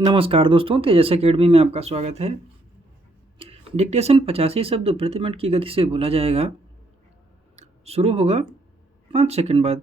नमस्कार दोस्तों, तेजस एकेडमी में आपका स्वागत है। डिक्टेशन 85 शब्द प्रति मिनट की गति से बोला जाएगा। शुरू होगा 5 सेकंड बाद।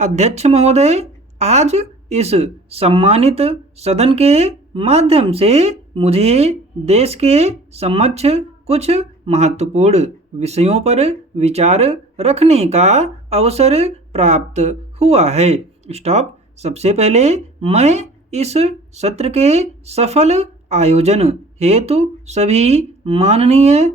अध्यक्ष महोदय, आज इस सम्मानित सदन के माध्यम से मुझे देश के समक्ष कुछ महत्वपूर्ण विषयों पर विचार रखने का अवसर प्राप्त हुआ है। स्टॉप। सबसे पहले मैं इस सत्र के सफल आयोजन हेतु सभी माननीय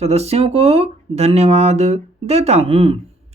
सदस्यों को धन्यवाद देता हूँ।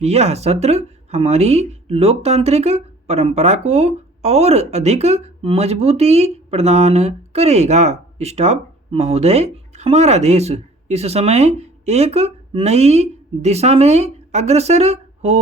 यह सत्र हमारी लोकतांत्रिक परंपरा को और अधिक मजबूती प्रदान करेगा। स्टॉप। महोदय, हमारा देश इस समय एक नई दिशा में अग्रसर हो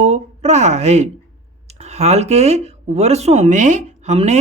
रहा है। हाल के वर्षों में हमने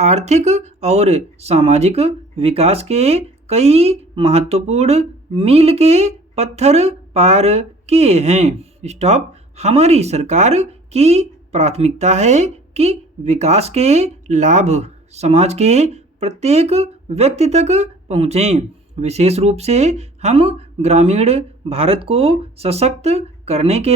आर्थिक और सामाजिक विकास के कई महत्वपूर्ण मील के पत्थर पार किए हैं। स्टॉप। हमारी सरकार की प्राथमिकता है कि विकास के लाभ समाज के प्रत्येक व्यक्ति तक पहुँचें। विशेष रूप से हम ग्रामीण भारत को सशक्त करने के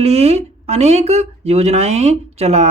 लिए अनेक योजनाएं चला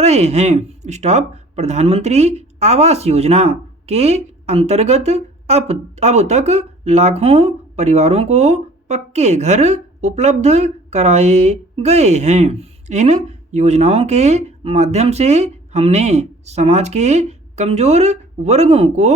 रहे हैं। स्टॉप। प्रधानमंत्री आवास योजना के अंतर्गत अब तक लाखों परिवारों को पक्के घर उपलब्ध कराए गए हैं। इन योजनाओं के माध्यम से हमने समाज के कमजोर वर्गों को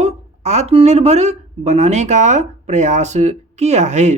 आत्मनिर्भर बनाने का प्रयास किया है।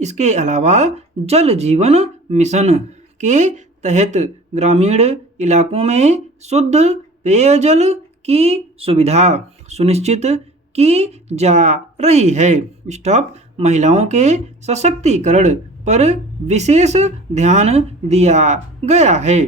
इसके अलावा जल जीवन मिशन के तहत ग्रामीण इलाकों में शुद्ध पेयजल की सुविधा सुनिश्चित की जा रही है। स्टॉप। महिलाओं के सशक्तिकरण पर विशेष ध्यान दिया गया है।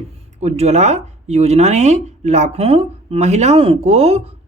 उज्ज्वला योजना ने लाखों महिलाओं को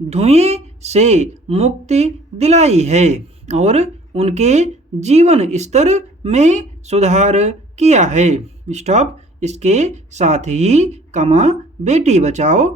धुएं से मुक्ति दिलाई है और उनके जीवन स्तर में सुधार किया है। स्टॉप। इसके साथ ही बेटी बचाओ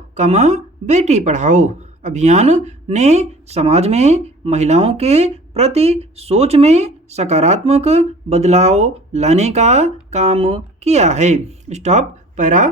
बेटी पढ़ाओ अभियान ने समाज में महिलाओं के प्रति सोच में सकारात्मक बदलाव लाने का काम किया है। स्टॉप। पैरा।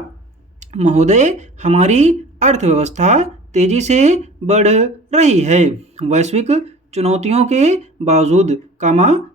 महोदय, हमारी अर्थव्यवस्था तेजी से बढ़ रही है। वैश्विक चुनौतियों के बावजूद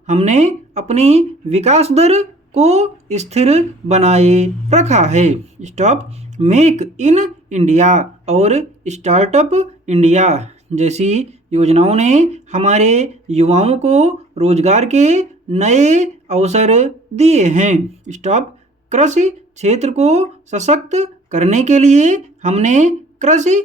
हमने अपनी विकास दर को स्थिर बनाए रखा है। स्टॉप। मेक इन इंडिया और स्टार्टअप इंडिया जैसी योजनाओं ने हमारे युवाओं को रोजगार के नए अवसर दिए हैं। स्टॉप। कृषि क्षेत्र को सशक्त करने के लिए हमने कृषि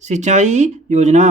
सिंचाई योजना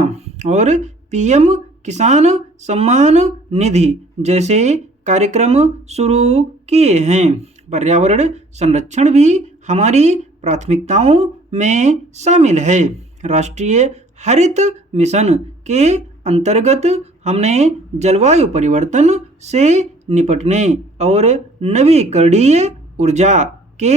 और पीएम किसान सम्मान निधि जैसे कार्यक्रम शुरू किए हैं। पर्यावरण संरक्षण भी हमारी प्राथमिकताओं में शामिल है। राष्ट्रीय हरित मिशन के अंतर्गत हमने जलवायु परिवर्तन से निपटने और नवीकरणीय ऊर्जा के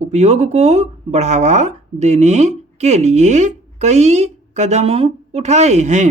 उपयोग को बढ़ावा देने के लिए कई कदम उठाए हैं।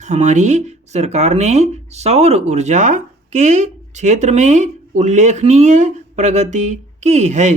हमारी सरकार ने सौर ऊर्जा के क्षेत्र में उल्लेखनीय प्रगति की है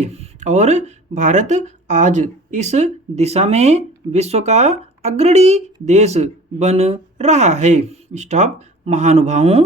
और भारत आज इस दिशा में विश्व का अग्रणी देश बन रहा है। स्टॉप। महानुभावों,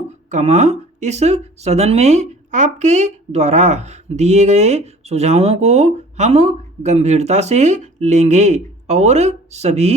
इस सदन में आपके द्वारा दिए गए सुझावों को हम गंभीरता से लेंगे और सभी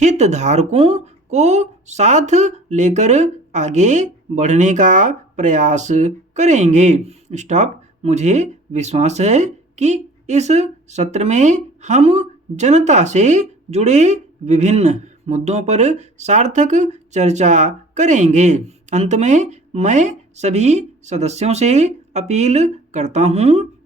हितधारकों को साथ लेकर आगे बढ़ने का प्रयास करेंगे। स्टॉप। मुझे विश्वास है कि इस सत्र में हम जनता से जुड़े विभिन्न मुद्दों पर सार्थक चर्चा करेंगे। अंत में मैं सभी सदस्यों से अपील करता हूं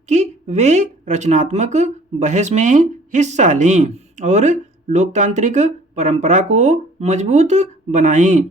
कि वे रचनात्मक बहस में हिस्सा लें और लोकतांत्रिक परंपरा को मजबूत बनाएं।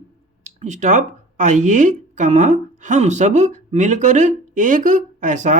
स्टॉप। आइए हम सब मिलकर एक ऐसा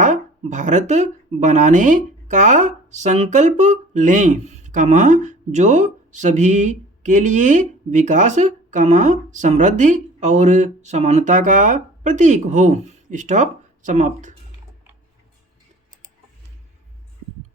भारत बनाने का संकल्प लें कामा जो सभी के लिए विकास, कामा समृद्धि और समानता का प्रतीक हो। स्टॉप, समाप्त।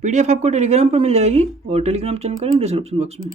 पीडीएफ आपको टेलीग्राम पर मिल जाएगी और टेलीग्राम चैनल का लिंक डिस्क्रिप्शन बॉक्स में।